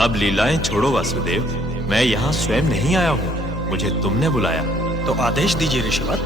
अब लीलाएं छोड़ो वासुदेव, मैं यहाँ स्वयं नहीं आया हूँ, मुझे तुमने बुलाया। तो आदेश दीजिए ऋषिवत।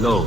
लो,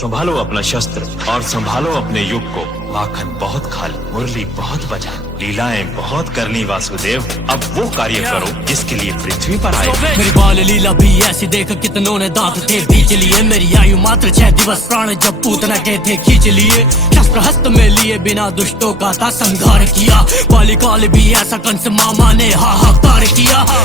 संभालो अपना शस्त्र और संभालो अपने युग को। माखन बहुत खा ली, मुरली बहुत बजा, लीलाएं बहुत कर ली वासुदेव। अब वो कार्य करो जिसके लिए पृथ्वी पर आए। मेरी बाल लीला भी ऐसी देख कितनों ने दांत थे बीच लिए। मेरी आयु मात्र 6 दिवस, प्राण जब पूतना के थे खींच लिए। शस्त्र हस्त में लिए बिना दुष्टों का था संहार किया। बालिकाल भी ऐसा कंस मामा ने हाहाकार किया।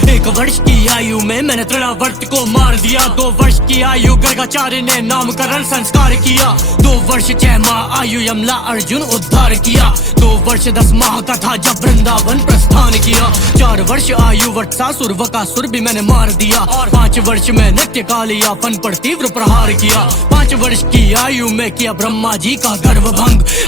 1 वर्ष की आयु में मैंने तृणावर्त को मार दिया। 2 वर्ष की आयु गर्गाचार्य ने नामकरण संस्कार किया। 2 वर्ष 6 माह आयु यमला अर्जुन उद्धार किया। 2 वर्ष 10 माह का था जब वृंदावन प्रस्थान किया। 4 वर्ष आयु वत्सासुर वकासुर भी मैंने मार दिया। और 5 वर्ष में नित्य कालियापन पर तीव्र प्रहार किया। 5 वर्ष की आयु में किया ब्रह्मा जी का गर्भ भंग।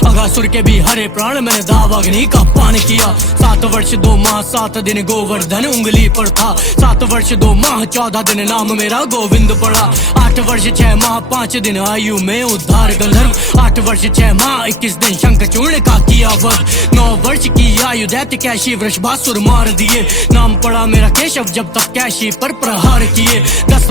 अगासुर के भी हरे प्राण मैंने दावाग्नि का पान किया। 7 वर्ष 2 माह 7 दिन गोवर्धन उंगली पर था। 7 वर्ष 2 माह 14 दिन नाम मेरा गोविंद पड़ा। 8 वर्ष 6 माह 5 दिन आयु में उद्धार गंधर्व। 8 वर्ष 6 माह 21 दिन शंखचूर्ण का किया वध। 9 वर्ष की आयु दैत्य कैशी वृषभासुर मार दिए। नाम पड़ा मेरा केशव जब तक कैशी पर प्रहार किए। 10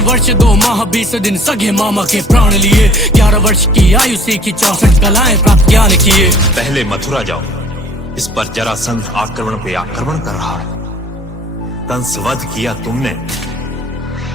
वर्ष 2 माह 20 दिन सगे मामा के प्राण लिए। 11 वर्ष की आयु सीखी 64 कलाएं प्राप्त ज्ञान किए। पहले मथुरा जाओ, इस पर जरासंध आक्रमण पे आक्रमण कर रहा है। कंस वध किया तुमने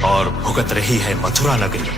और भुगत रही है मथुरा नगरी।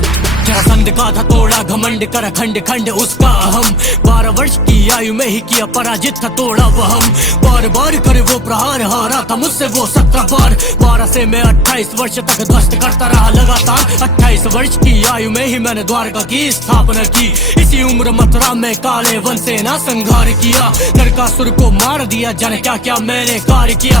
जरासंध का था तोड़ा घमंड कर खंड खंड उसका अहम। 12 वर्ष की आयु में ही किया पराजित था तोड़ा वहम। बार बार करे वो प्रहार, हारा था मुझसे वो 17 बार। 12 से मैं 28 वर्ष तक ध्वस्त करता रहा लगातार। 28 वर्ष की आयु में ही मैंने द्वारका की स्थापना की। इसी उम्र मथुरा में काले वन से ना संहार किया। नरकासुर को मार दिया, जाने क्या क्या मैंने कार्य किया।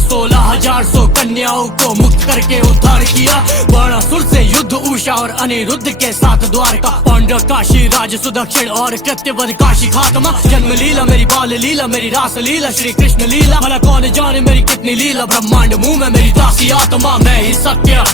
16,100 कन्याओं को मुक्त करके उद्धार किया। बाणासुर से युद्ध उषा और अनिरुद्ध के साथ द्वारका। पांडव काशी राज सुदक्षिण और कृत्यवध काशी खात्मा। जन्म लीला मेरी, बाल लीला मेरी, रास लीला श्री कृष्ण लीला। भला कौन जाने मेरी कितनी लीला, ब्रह्मांड मुंह में मेरी दासी आत्मा। मैं ही सत्य,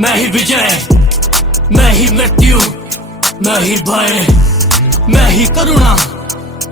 मैं ही विजय, मैं ही मृत्यु, मैं ही भय, मैं ही करुणा,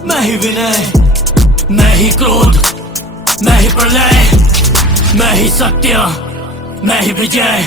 मैं ही विनय, मैं ही क्रोध, मैं ही प्रलय। मैं ही सत्य, मैं ही विजय,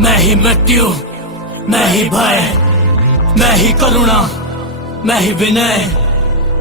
मैं ही मृत्यु, मैं ही भय, मैं ही करुणा, मैं ही विनय,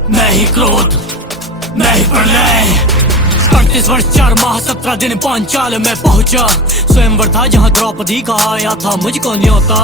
मैं ही क्रोध, मैं ही प्रलय। 38 वर्ष 4 माह 17 दिन पांचाल में पहुंचा। स्वयंवर था जहां द्रौपदी का आया था मुझको न्योता।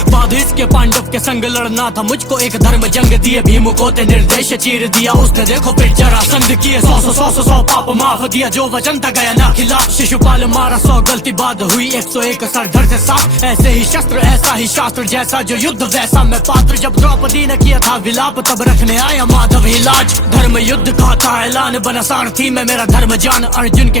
बाद इसके पांडव के संग लड़ना था मुझको एक धर्म जंग दिए। भीम को ते निर्देश चीर दिया उसने, देखो फिर जरासंध किए। 100 पाप माफ दिया, जो वचन था गया ना खिलाफ। शिशुपाल मारा 100 गलती बाद हुई 101 सरधर से साफ। ऐसे ही शस्त्र ऐसा ही शास्त्र, जैसा जो युद्ध वैसा मैं पात्र। जब द्रौपदी ने किया था विलाप तब रखने आया माधव ही लाज। धर्म युद्ध का था ऐलान, बना सारथी में मेरा धर्म जान। अर्जुन के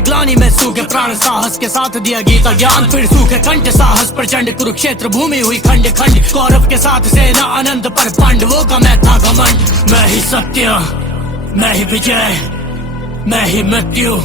ग्लानी में सूखे प्राण, साहस के साथ दिया गीता ज्ञान। फिर सूखे कंठ साहस प्रचंड, कुरुक्षेत्र भूमि हुई खंड खंड। कौरव के साथ सेना अनंत पर पांडवों का मैं था घमंड। मैं ही सत्य, मैं ही विजय, मैं ही मृत्यु,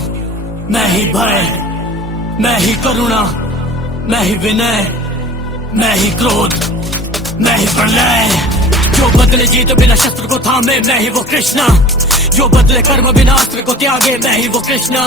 मैं ही भय, मैं ही करुणा, मैं ही विनय, मैं ही क्रोध, मैं ही प्रलय। जो बदले जीत बिना शस्त्र को थामे, मैं ही वो कृष्णा। जो बदले कर्म बिना अस्त्र को त्यागे, मैं ही वो कृष्णा।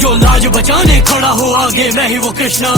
जो लाज बचाने खड़ा हो आगे, मैं ही वो कृष्णा।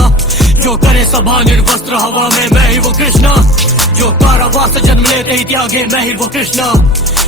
जो करे सभा निर्वस्त्र हवा में, मैं ही वो कृष्णा। जो कारावास जन्म लेते ही त्यागे, मैं ही वो कृष्णा।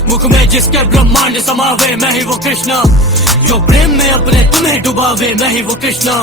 मुख में जिसके ब्रह्मांड समावे, मैं ही वो कृष्णा। जो प्रेम में अपने तुम्हें डुबावे, मैं ही वो कृष्णा।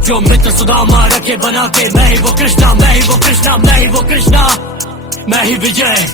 जो मित्र सुदामा रखे बना के, मैं ही वो कृष्णा, मैं ही वो कृष्णा, मैं ही वो कृष्णा। मैं ही विजय,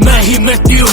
मैं ही मृत्यु,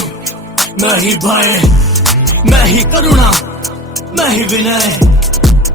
मैं ही भय, मैं ही करुणा, मैं ही विनय,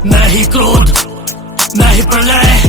मैं ही क्रोध, मैं ही प्रलय।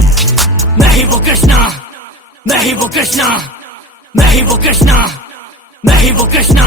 मैं ही वो कृष्णा, मैं ही वो कृष्णा, मैं ही वो कृष्णा, मैं ही वो कृष्णा।